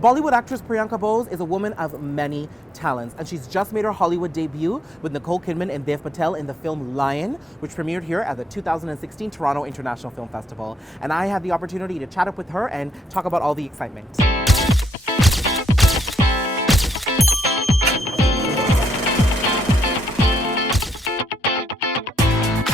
Bollywood actress Priyanka Bose is a woman of many talents, and she's just made her Hollywood debut with Nicole Kidman and Dev Patel in the film Lion, which premiered here at the 2016 Toronto International Film Festival. And I had the opportunity to chat up with her and talk about all the excitement.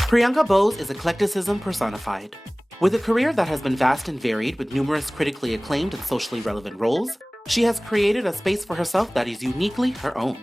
Priyanka Bose is eclecticism personified. With a career that has been vast and varied with numerous critically acclaimed and socially relevant roles, she has created a space for herself that is uniquely her own.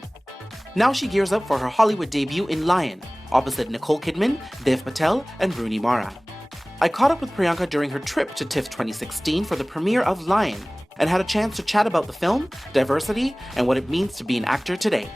Now she gears up for her Hollywood debut in Lion, opposite Nicole Kidman, Dev Patel, and Rooney Mara. I caught up with Priyanka during her trip to TIFF 2016 for the premiere of Lion, and had a chance to chat about the film, diversity, and what it means to be an actor today.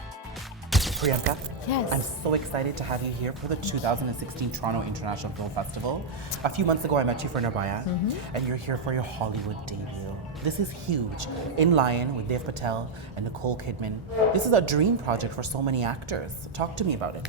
Priyanka, yes. I'm so excited to have you here for the 2016 Toronto International Film Festival. A few months ago, I met you for Nirbhaya, and you're here for your Hollywood debut. This is huge. In Lion with Dev Patel and Nicole Kidman. This is a dream project for so many actors. Talk to me about it.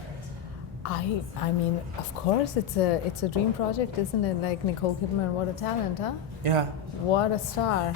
I mean, of course, it's a dream project, isn't it? Like Nicole Kidman, what a talent, huh? Yeah. What a star.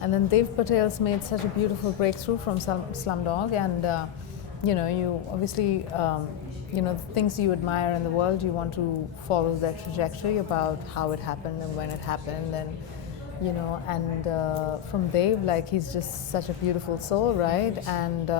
And then Dev Patel's made such a beautiful breakthrough from Slumdog, and you obviously, the things you admire in the world, you want to follow that trajectory about how it happened and when it happened, and from Dev, like, he's just such a beautiful soul, right? And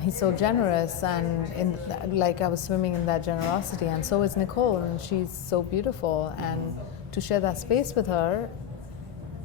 he's so generous, and I was swimming in that generosity, and so is Nicole, and she's so beautiful, and to share that space with her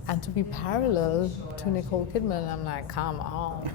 and to be parallel to Nicole Kidman, I'm like, come on,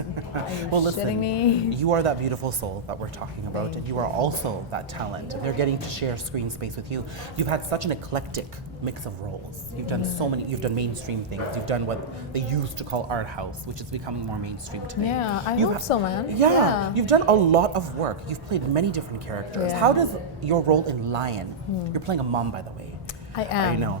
are you Well, shitting listen, me? you are that beautiful soul that we're talking about, and you are also that talent, and they're getting to share screen space with you. You've had such an eclectic mix of roles. You've done so many, you've done mainstream things, you've done what they used to call art house, which is becoming more mainstream today. Yeah, I hope so, man. Yeah, you've done a lot of work. You've played many different characters. Yeah. How does your role in Lion, you're playing a mom, by the way. I am. I know.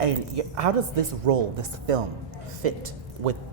And how does this role, this film, fit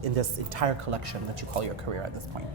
in this entire collection that you call your career at this point?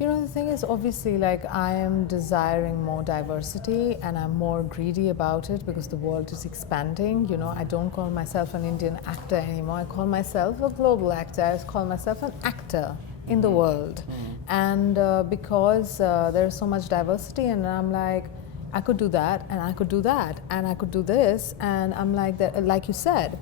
You know, the thing is, obviously, like, I am desiring more diversity, and I'm more greedy about it because the world is expanding. You know, I don't call myself an Indian actor anymore. I call myself a global actor. I call myself an actor in the world. And because there's so much diversity, and I'm like, I could do that, and I could do that, and I could do this, and I'm like that. Like you said,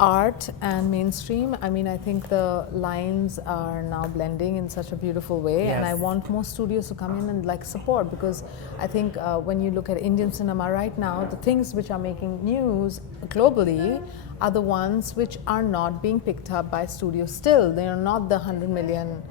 art and mainstream. I mean, I think the lines are now blending in such a beautiful way, and I want more studios to come in and like support, because I think when you look at Indian cinema right now, the things which are making news globally are the ones which are not being picked up by studios still. They are not the 100 million.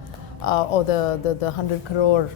Or the 100 crore,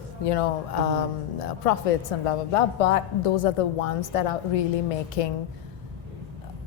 profits and blah, blah, blah. But those are the ones that are really making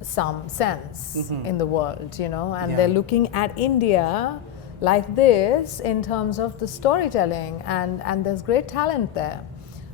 some sense in the world, and they're looking at India like this in terms of the storytelling, and there's great talent there.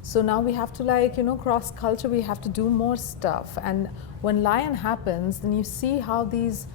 So now we have to cross culture, we have to do more stuff. And when Lion happens, then you see how these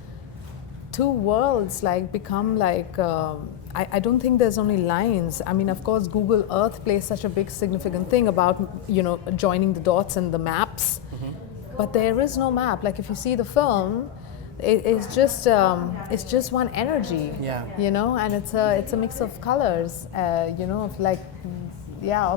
two worlds become I don't think there's only lines. I mean, of course, Google Earth plays such a big significant thing about, joining the dots and the maps. But there is no map. Like, if you see the film, it's just one energy. And it's a mix of colors, of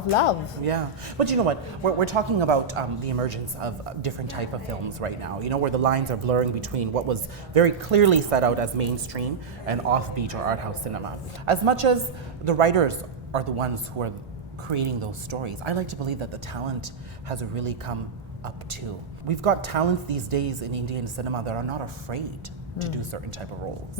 love. Yeah, but you know what? We're talking about the emergence of different type of films right now. Where the lines are blurring between what was very clearly set out as mainstream and offbeat or art house cinema. As much as the writers are the ones who are creating those stories, I like to believe that the talent has really come up too. We've got talents these days in Indian cinema that are not afraid to do certain type of roles.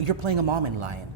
You're playing a mom in Lion.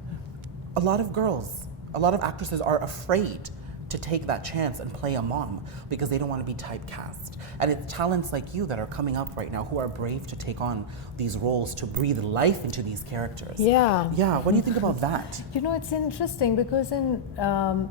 A lot of girls, a lot of actresses are afraid to take that chance and play a mom because they don't want to be typecast. And it's talents like you that are coming up right now who are brave to take on these roles, to breathe life into these characters. Yeah. Yeah, what do you think about that? It's interesting because I've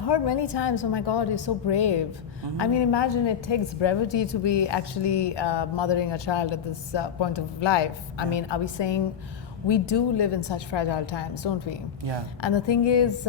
heard many times, oh my God, you're so brave. I mean, imagine it takes brevity to be actually mothering a child at this point of life. I mean, are we saying we do live in such fragile times, don't we? Yeah. And the thing is,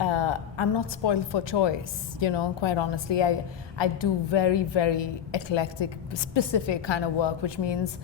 I'm not spoiled for choice, quite honestly. I do very, very eclectic, specific kind of work, which means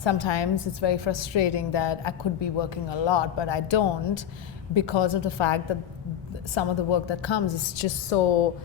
sometimes it's very frustrating that I could be working a lot, but I don't, because of the fact that some of the work that comes is just so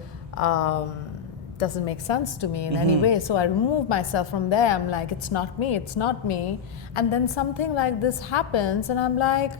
doesn't make sense to me in any way. So I remove myself from there. I'm like, it's not me, it's not me. And then something like this happens, and I'm like,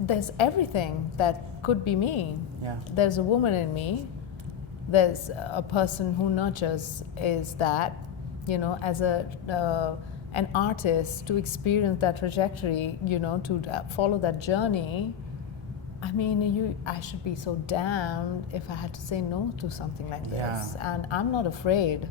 there's everything that could be me. Yeah. There's a woman in me. There's a person who nurtures is that, you know, as an artist, to experience that trajectory, you know, to follow that journey. I mean, I should be so damned if I had to say no to something like this. And I'm not afraid,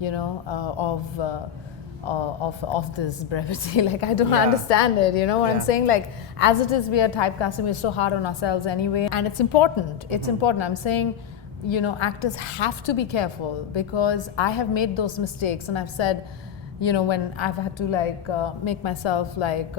you know, of this brevity. Like, I don't understand it, you know what I'm saying? Like, as it is, we are typecasting, we're so hard on ourselves anyway. And it's important, it's important. I'm saying, you know, actors have to be careful, because I have made those mistakes, and I've said, you know, when I've had to like make myself like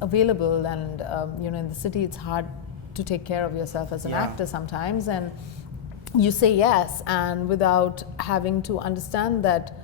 available, and you know, in the city it's hard to take care of yourself as an actor sometimes, and you say yes, and without having to understand that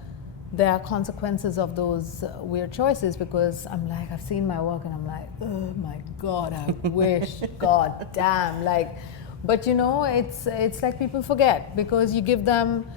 there are consequences of those weird choices, because I'm like, I've seen my work and I'm like, oh my God, I wish, God damn, like, but you know, it's like people forget, because you give them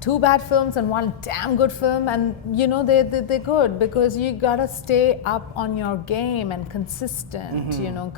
2 bad films and 1 damn good film, and you know they're good, because you gotta stay up on your game and consistent. You know,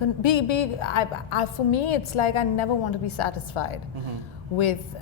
for me, it's like I never want to be satisfied with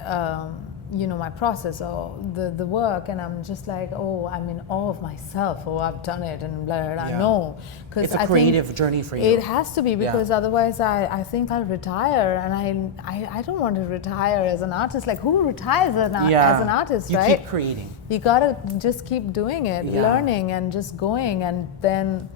you know, my process or the work, and I'm just like, oh, I'm in awe of myself. Oh, I've done it, and blah blah blah. No, because it's a creative journey for you. It has to be, because otherwise I think I'll retire, and I don't want to retire as an artist. Like, who retires as an artist, right? You keep creating. You gotta just keep doing it, learning, and just going, and then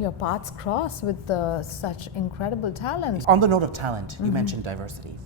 your paths cross with such incredible talent. On the note of talent, you mentioned diversity.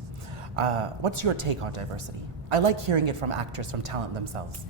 What's your take on diversity? I like hearing it from actors, from talent themselves.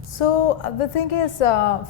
So the thing is,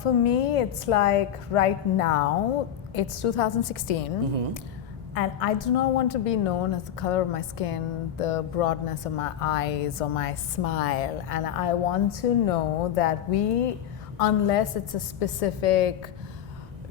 for me, it's like right now, it's 2016, and I do not want to be known as the color of my skin, the broadness of my eyes, or my smile. And I want to know that unless it's a specific,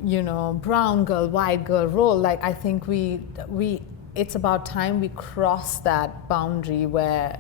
you know, brown girl, white girl role, like, I think it's about time we cross that boundary where,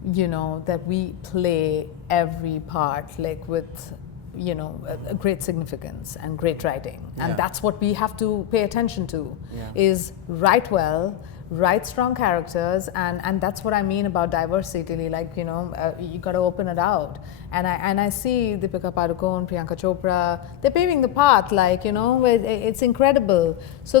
you know, that we play every part like with, you know, a great significance and great writing. And that's what we have to pay attention to, is write well, write strong characters, and that's what I mean about diversity. Like, you know, you got to open it out. And I see Deepika Padukone, Priyanka Chopra, they're paving the path, like, you know, it's incredible. So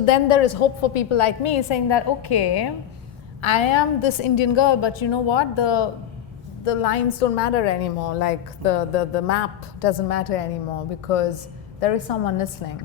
then there is hope for people like me, saying that, okay, I am this Indian girl, but you know what, the lines don't matter anymore, like the map doesn't matter anymore, because there is someone listening,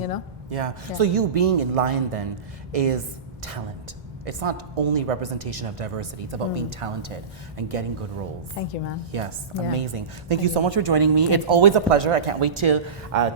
you know? So you being in line then is talent. It's not only representation of diversity, it's about being talented and getting good roles. Thank you, man. Yes, amazing. Thank you so much for joining me. It's always a pleasure. I can't wait to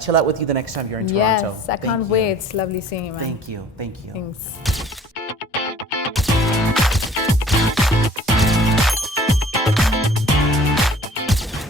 chill out with you the next time you're in Toronto. Yes, I can't wait. It's lovely seeing you, man. Thank you. Thanks.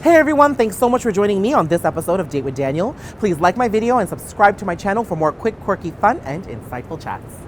Hey everyone, thanks so much for joining me on this episode of Date with Daniel. Please like my video and subscribe to my channel for more quick, quirky, fun, and insightful chats.